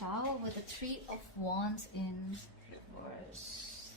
Tower with the Three of Wands in reverse.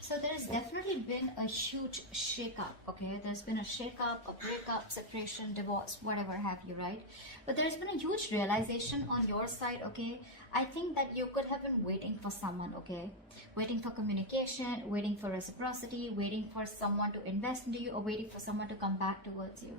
So there has definitely been a huge shake-up, okay? There's been a shake-up, a breakup, separation, divorce, whatever have you, right? But there's been a huge realization on your side, okay? I think that you could have been waiting for someone, okay? Waiting for communication, waiting for reciprocity, waiting for someone to invest into you, or waiting for someone to come back towards you.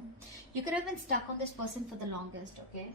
You could have been stuck on this person for the longest, okay?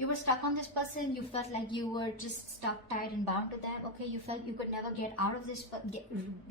You were stuck on this person, you felt like you were just stuck, tied and bound to them, okay? You felt you could never get out of this,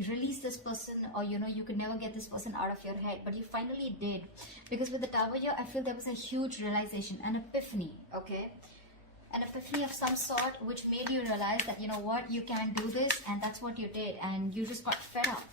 release this person, or you know, you could never get this person out of your head, but you finally did. Because with the Tower here, I feel there was a huge realization, an epiphany, okay? An epiphany of some sort, which made you realize that, you know what, you can do this, and that's what you did, and you just got fed up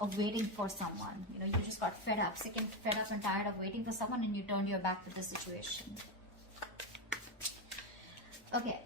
of waiting for someone. You know, you just got fed up, sick and fed up and tired of waiting for someone, and you turned your back to the situation. Okay,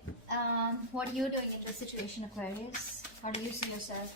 what are you doing in this situation, Aquarius? How do you see yourself?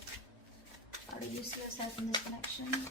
How do you see yourself in this connection?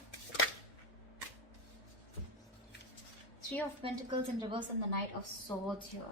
Three of Pentacles in reverse and the Knight of Swords here.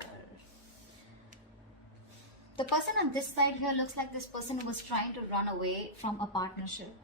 The person on this side here looks like this person was trying to run away from a partnership.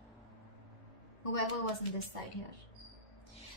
Whoever was on this side here.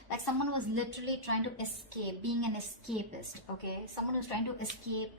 Like someone was literally trying to escape, being an escapist, okay? Someone was trying to escape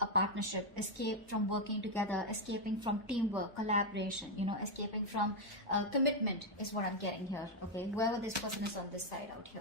a partnership, escape from working together, escaping from teamwork, collaboration, you know, escaping from commitment is what I'm getting here, okay? Whoever this person is on this side out here.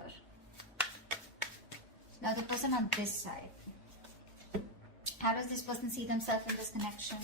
Now the person on this side, how does this person see themselves in this connection?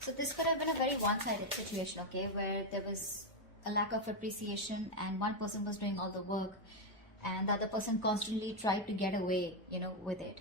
So this could have been a very one-sided situation, okay, where there was a lack of appreciation and one person was doing all the work and the other person constantly tried to get away, you know, with it.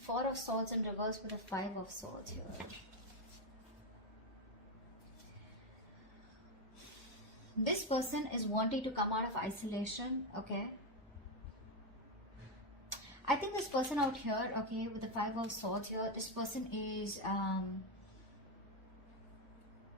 Four of Swords in reverse with a Five of Swords here. This person is wanting to come out of isolation, okay? I think this person out here, okay, with the Five of Swords here, this person is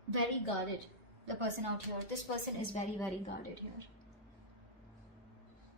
very guarded. The person out here, this person is very, very guarded here.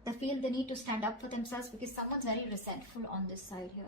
They feel they need to stand up for themselves because someone's very resentful on this side here.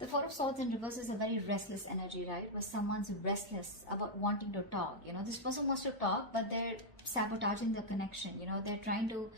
The Four of Swords in reverse is a very restless energy, right? Where someone's restless about wanting to talk. You know, this person wants to talk, but they're sabotaging the connection. You know, they're trying to,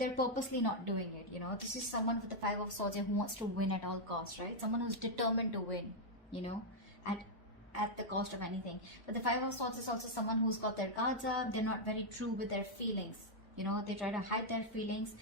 they're purposely not doing it. You know, this is someone with the Five of Swords who wants to win at all costs, right? Someone who's determined to win, you know, at the cost of anything. But the Five of Swords is also someone who's got their guards up. They're not very true with their feelings. You know, they try to hide their feelings.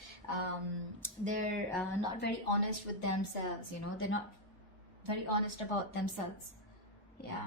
They're not very honest with themselves. You know, they're not very honest about themselves. Yeah.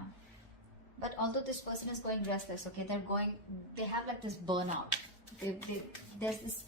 But although this person is going restless, okay, they have like this burnout. There's this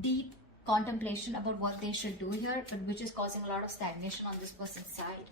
deep contemplation about what they should do here, but which is causing a lot of stagnation on this person's side.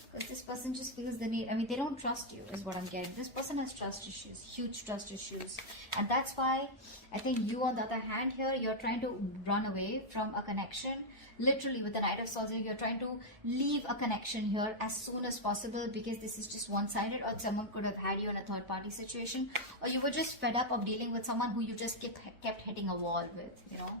Because this person just feels the need, I mean, they don't trust you is what I'm getting. This person has trust issues, huge trust issues. And that's why I think you, on the other hand here, you're trying to run away from a connection. Literally with the Knight of Swords, you're trying to leave a connection here as soon as possible because this is just one-sided, or someone could have had you in a third-party situation, or you were just fed up of dealing with someone who you just kept hitting a wall with, you know.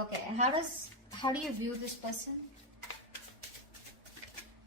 Okay, how do you view this person?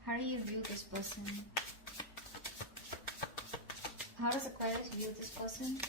How do you view this person? How does Aquarius view this person?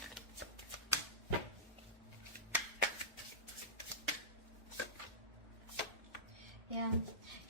Yeah,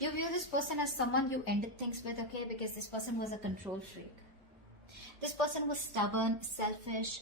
you view this person as someone you ended things with, okay, because this person was a control freak. This person was stubborn, selfish,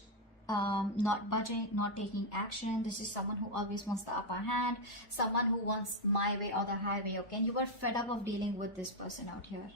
not budging, not taking action. This is someone who always wants the upper hand, someone who wants my way or the highway, okay? And you are fed up of dealing with this person out here.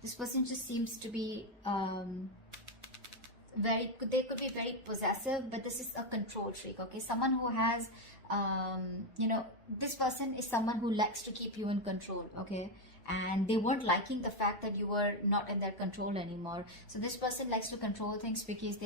This person just seems to be they could be very possessive, but this is a control freak, okay? Someone who has you know, this person is someone who likes to keep you in control, okay? And they weren't liking the fact that you were not in their control anymore. So this person likes to control things because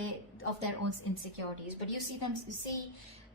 of their own insecurities. But you see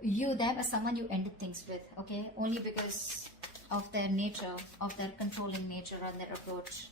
view them as someone you ended things with, okay? Only because of their nature, of their controlling nature and their approach.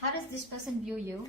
How does this person view you?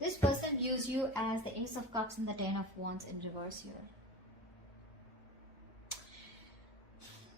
This person views you as the Ace of Cups and the Ten of Wands in reverse here.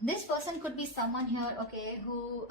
This person could be someone here, okay, who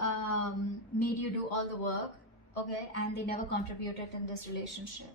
made you do all the work, okay, and they never contributed in this relationship.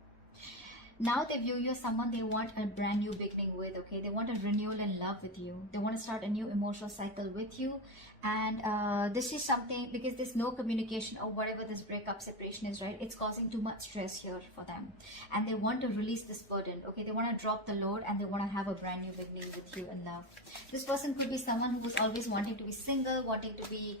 Now they view you as someone they want a brand new beginning with, okay? They want a renewal in love with you. They want to start a new emotional cycle with you. And this is something, because there's no communication or whatever this breakup separation is, right? It's causing too much stress here for them. And they want to release this burden, okay? They want to drop the load and they want to have a brand new beginning with you in love. This person could be someone who was always wanting to be single, wanting to be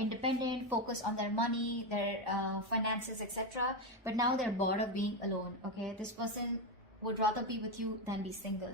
independent, focus on their money, their finances, etc. But now they're bored of being alone, okay? This person would rather be with you than be single.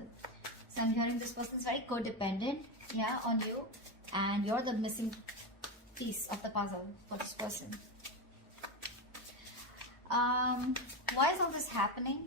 So I'm hearing this person is very codependent, yeah, on you, and you're the missing piece of the puzzle for this person. Why is all this happening?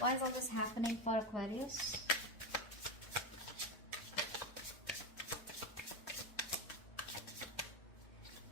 Why is all this happening for Aquarius?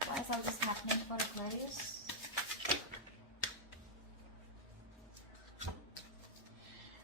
Why is all this happening for Aquarius?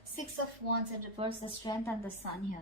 Six of Wands in reverse, the Strength and the Sun here.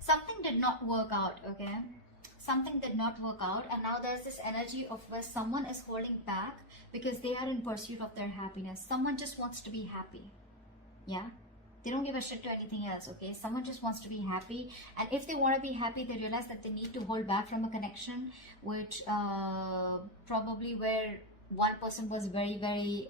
Something did not work out, okay? Something did not work out, and now there's this energy of where someone is holding back because they are in pursuit of their happiness. Someone just wants to be happy, yeah? They don't give a shit to anything else, okay? Someone just wants to be happy, and if they want to be happy, they realize that they need to hold back from a connection, which probably where one person was very, very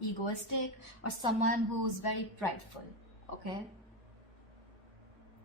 egoistic, or someone who's very prideful, okay?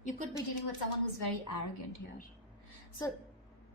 You could be dealing with someone who's very arrogant here. So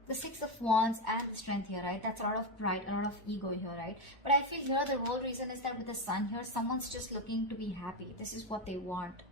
the Six of Wands and Strength here, right? That's a lot of pride, a lot of ego here, right? But I feel here the whole reason is that with the Sun here, someone's just looking to be happy. This is what they want.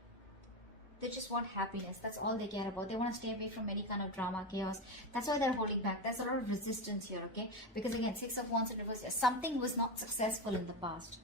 They just want happiness. That's all they care about. They want to stay away from any kind of drama, chaos. That's why they're holding back. There's a lot of resistance here, okay? Because again, Six of Wands in reverse here. Something was not successful in the past.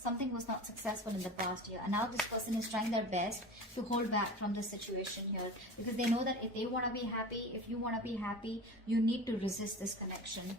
Something was not successful in the past year, and now this person is trying their best to hold back from this situation here, because they know that if they want to be happy, if you want to be happy, you need to resist this connection,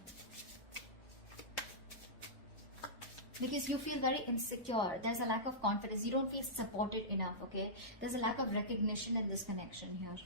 because you feel very insecure. There's a lack of confidence. You don't feel supported enough, okay? There's a lack of recognition in this connection here.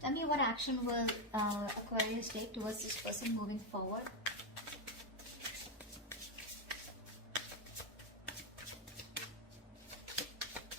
Tell me what action will Aquarius take towards this person moving forward.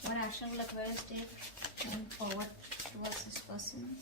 What action will Aquarius take moving forward towards this person?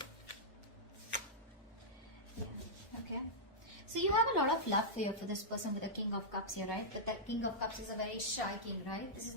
Yeah, okay. So you have a lot of love here for this person with the King of Cups here, right? But that King of Cups is a very shy king, right? This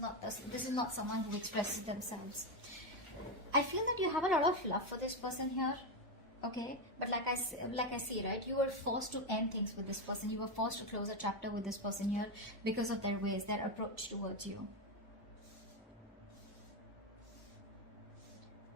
is not someone who expresses themselves. I feel that you have a lot of love for this person here, okay? But like I see, right? You were forced to end things with this person. You were forced to close a chapter with this person here because of their ways, their approach towards you.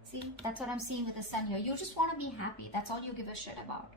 See, that's what I'm seeing with the Sun here. You just want to be happy. That's all you give a shit about.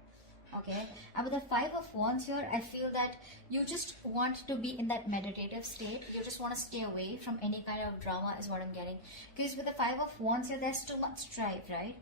Okay, and with the Five of Wands here, I feel that you just want to be in that meditative state. You just want to stay away from any kind of drama is what I'm getting. Because with the Five of Wands here, there's too much strife, right?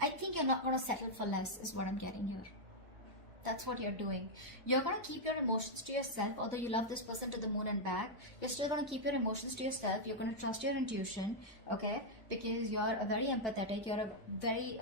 I think you're not going to settle for less is what I'm getting here. That's what you're doing. You're going to keep your emotions to yourself. Although you love this person to the moon and back, you're still going to keep your emotions to yourself. You're going to trust your intuition, okay? Because you're a very empathetic, you're a very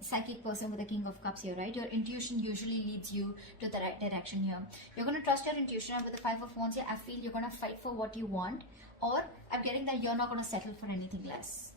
psychic person with the King of Cups here, right? Your intuition usually leads you to the right direction here. You're going to trust your intuition, and with the Five of Wands here, I feel you're going to fight for what you want, or I'm getting that you're not going to settle for anything less.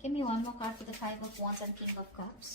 Give me one more card for the Five of Wands and King of Cups.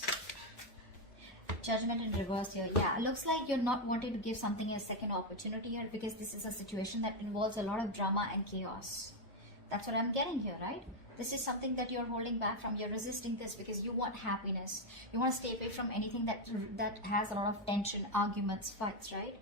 Judgment in reverse here. Yeah, it looks like you're not wanting to give something a second opportunity here, because this is a situation that involves a lot of drama and chaos. That's what I'm getting here, right? This is something that you're holding back from. You're resisting this because you want happiness. You want to stay away from anything that has a lot of tension, arguments, fights, right?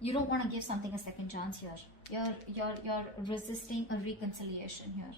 You don't want to give something a second chance here. You're resisting a reconciliation here.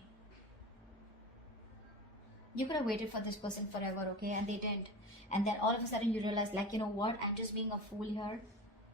You could have waited for this person forever, okay? And they didn't. And then all of a sudden you realize, like, you know what? I'm just being a fool here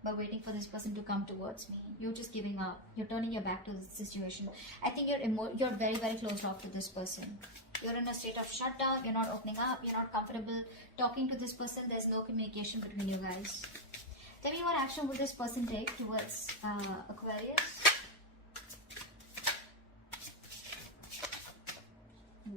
by waiting for this person to come towards me. You're just giving up. You're turning your back to the situation. I think you're very, very closed off to this person. You're in a state of shutdown. You're not opening up. You're not comfortable talking to this person. There's no communication between you guys. Tell me, what action will this person take towards Aquarius?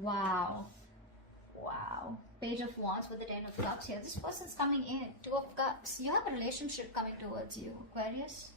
Wow. Wow. Page of Wands with the 10 of Cups here. This person's coming in. 2 of Cups. You have a relationship coming towards you, Aquarius.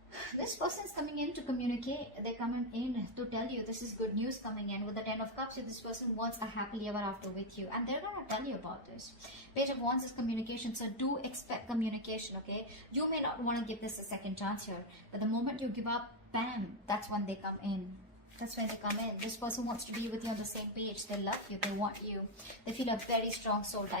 This person's coming in to communicate. They're coming in to tell you this is good news coming in. With the 10 of Cups, this person wants a happily ever after with you. And they're going to tell you about this. Page of Wands is communication. So do expect communication, okay? You may not want to give this a second chance here. But the moment you give up, bam, that's when they come in. That's when they come in. This person wants to be with you on the same page. They love you. They want you. They feel a very strong soul tie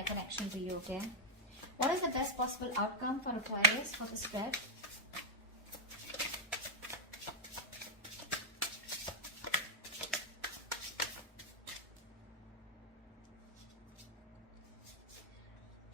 connection to you, okay? What is the best possible outcome for Aquarius for the spread?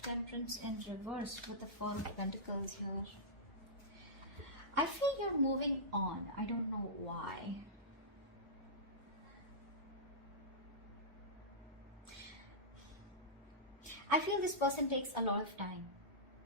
Temperance in reverse with the Four of Pentacles here. I feel you're moving on. I don't know why. I feel this person takes a lot of time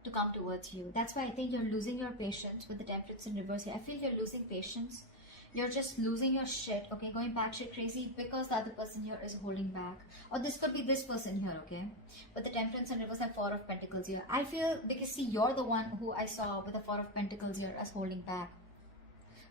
to come towards you. That's why I think you're losing your patience with the Temperance in reverse here. I feel you're losing patience. You're just losing your shit, okay? Going batshit crazy because the other person here is holding back. Or this could be this person here, okay? But the Temperance in reverse and Four of Pentacles here. I feel, because see, you're the one who I saw with the Four of Pentacles here as holding back.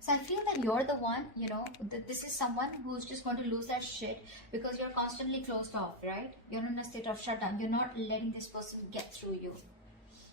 So I feel that you're the one, you know, this is someone who's just going to lose their shit because you're constantly closed off, right? You're in a state of shutdown. You're not letting this person get through you.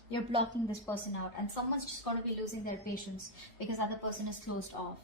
You're blocking this person out. And someone's just going to be losing their patience because the other person is closed off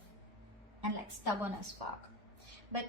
and like stubborn as fuck. But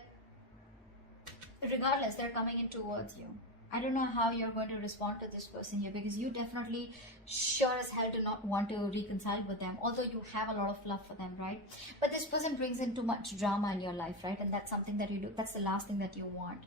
regardless, they're coming in towards you. I don't know how you're going to respond to this person here because you definitely sure as hell do not want to reconcile with them, although you have a lot of love for them, right? But this person brings in too much drama in your life, right? And that's something that you do. That's the last thing that you want.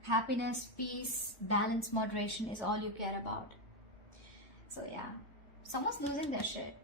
Happiness, peace, balance, moderation is all you care about. So yeah, someone's losing their shit,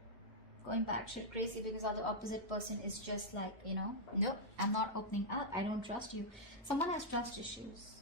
going back shit crazy because the opposite person is just like, you know, nope, I'm not opening up. I don't trust you. Someone has trust issues.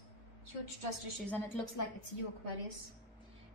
Huge trust issues, and it looks like it's you, Aquarius.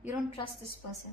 You don't trust this person.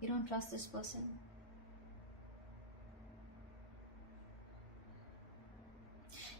You don't trust this person.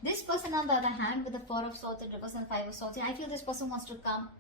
This person, on the other hand, with the Four of Swords in reverse and Five of Swords, I feel this person wants to come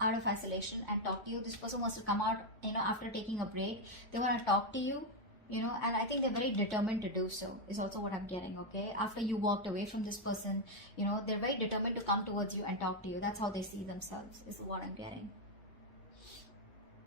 out of isolation and talk to you. This person wants to come out, you know, after taking a break. They want to talk to you. You know, and I think they're very determined to do so, is also what I'm getting, okay? After you walked away from this person, you know, they're very determined to come towards you and talk to you. That's how they see themselves, is what I'm getting.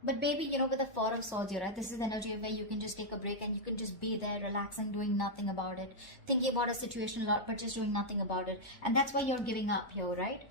But baby, you know, with the Four of Swords here, right? This is the energy where you can just take a break and you can just be there, relaxing, doing nothing about it. Thinking about a situation a lot, but just doing nothing about it. And that's why you're giving up here, right?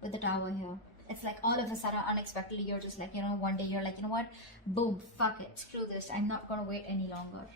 With the Tower here. It's like all of a sudden, unexpectedly, you're just like, you know, one day you're like, you know what? Boom, fuck it, screw this. I'm not going to wait any longer.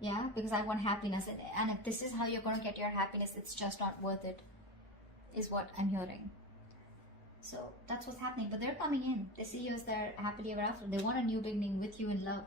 Yeah, because I want happiness. And if this is how you're going to get your happiness, it's just not worth it, is what I'm hearing. So that's what's happening. But they're coming in. They see you as their happily ever after. They want a new beginning with you in love.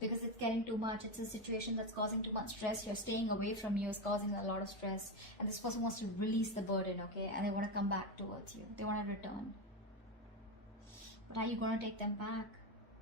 Because it's getting too much. It's a situation that's causing too much stress. You're staying away from you is causing a lot of stress. And this person wants to release the burden, okay? And they want to come back towards you. They want to return. But are you going to take them back?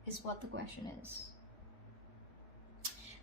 Is what the question is.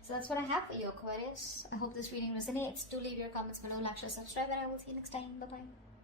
So that's what I have for you, Aquarius. I hope this reading resonates. Do leave your comments below, like, share, subscribe, and I will see you next time. Bye-bye.